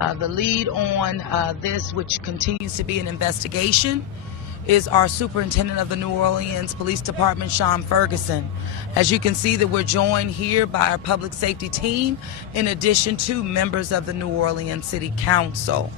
The lead on this, which continues to be an investigation, is our Superintendent of the New Orleans Police Department, Sean Ferguson. As you can see, that we're joined here by our public safety team, in addition to members of the New Orleans City Council.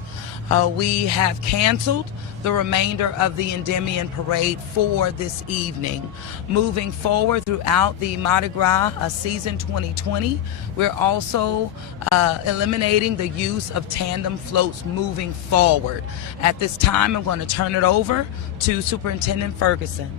We have canceled the remainder of the Endymion Parade for this evening. Moving forward throughout the Mardi Gras season 2020, we're also eliminating the use of tandem floats moving forward. At this time, I'm going to turn it over to Superintendent Ferguson.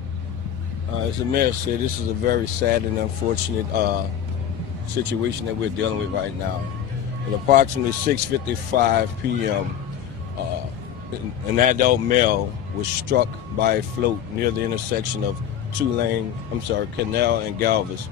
As the mayor said, this is a very sad and unfortunate situation that we're dealing with right now. At approximately 6:55 p.m., an adult male was struck by a float near the intersection of Canal and Galvez,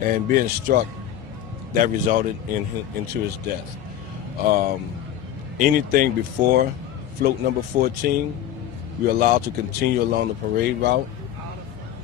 and being struck, that resulted into his death. Anything before float number 14, we're allowed to continue along the parade route,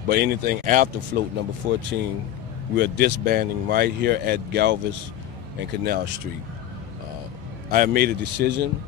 but anything after float number 14, we are disbanding right here at Galvez and Canal Street. I have made a decision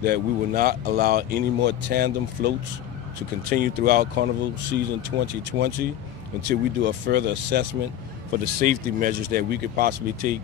that we will not allow any more tandem floats to continue throughout Carnival season 2020 until we do a further assessment for the safety measures that we could possibly take,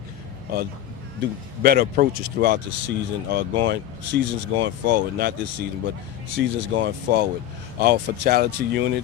do better approaches throughout the season, seasons going forward, not this season, but seasons going forward. Our fatality unit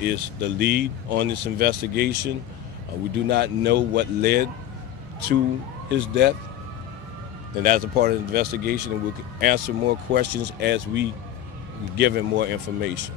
is the lead on this investigation. We do not know what led to his death, and that's a part of the investigation, and we'll answer more questions as we give him more information.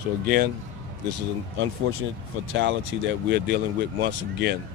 So again, this is an unfortunate fatality that we're dealing with once again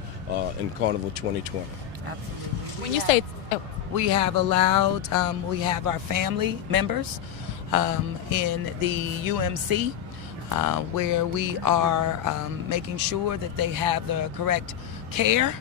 in Carnival 2020. Absolutely. When you say we have allowed, we have our family members in the UMC where we are making sure that they have the correct care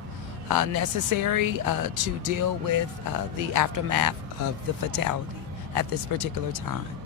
necessary to deal with the aftermath of the fatality at this particular time.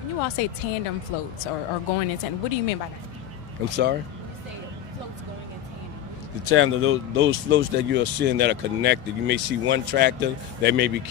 When you all say tandem floats or going in tandem, what do you mean by that? I'm sorry? You say floats going in tandem. The tandem, those floats that you are seeing that are connected, you may see one tractor that may be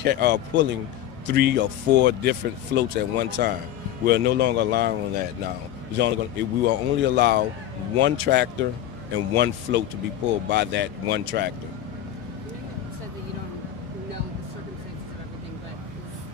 pulling 3 or 4 different floats at one time. We are no longer allowing that now. We will only allow one tractor and one float to be pulled by that one tractor. You said that you don't know the circumstances of everything, but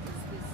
is this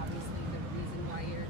obviously the reason why you're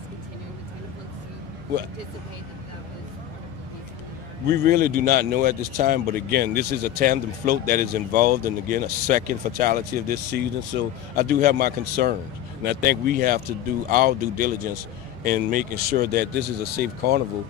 discontinuing the tandem floats? Do you anticipate that was part of the reason? We really do not know at this time, but again, this is a tandem float that is involved in, again, a second fatality of this season, so I do have my concerns. And I think we have to do our due diligence in making sure that this is a safe carnival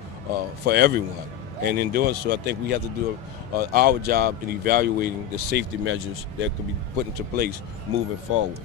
for everyone. And in doing so, I think we have to do our job in evaluating the safety measures that could be put into place moving forward.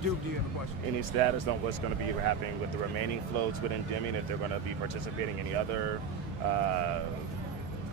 Duke, do you have a question? Any status on what's going to be happening with the remaining floats with Endymion, if they're going to be participating in any other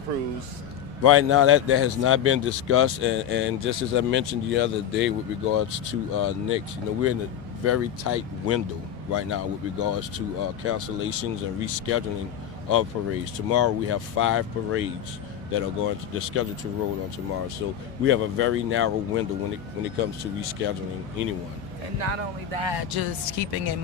cruise? Right now, that has not been discussed, and just as I mentioned the other day with regards to Knicks, we're in a very tight window right now with regards to cancellations and rescheduling of parades. Tomorrow we have 5 parades that are they're scheduled to roll on tomorrow. So we have a very narrow window when it comes to rescheduling anyone. And not only that, just keeping in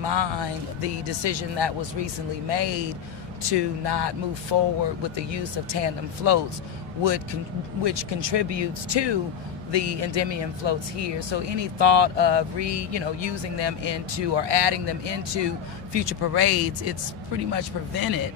mind the decision that was recently made to not move forward with the use of tandem floats, which contributes to the Endymion floats here. So any thought of using them into or adding them into future parades, it's pretty much prevented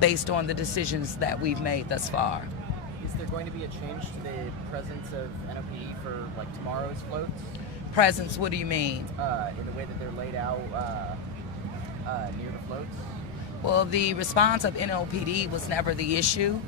based on the decisions that we've made thus far. Is there going to be a change to the presence of NOPD for tomorrow's floats? Presence, what do you mean? In the way that they're laid out near the floats? Well, the response of NOPD was never the issue.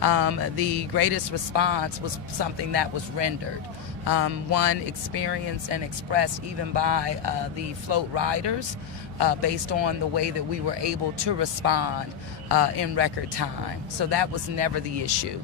The greatest response was something that was rendered. One experienced and expressed even by the float riders based on the way that we were able to respond in record time. So that was never the issue.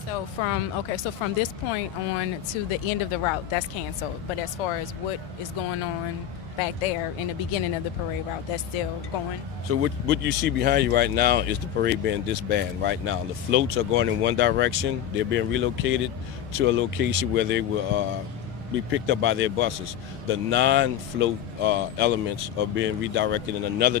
So from this point on to the end of the route, that's canceled. But as far as what is going on back there in the beginning of the parade route, that's still going. So what you see behind you right now is the parade being disbanded right now. The floats are going in one direction. They're being relocated to a location where they will be picked up by their buses. The non-float elements are being redirected in another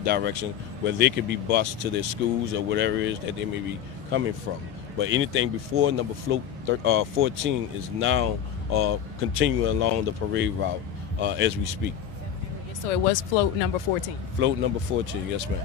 direction where they could be bused to their schools or whatever it is that they may be coming from. But anything before number float 14 is now continuing along the parade route as we speak. So it was float number 14. Float number 14, yes, ma'am.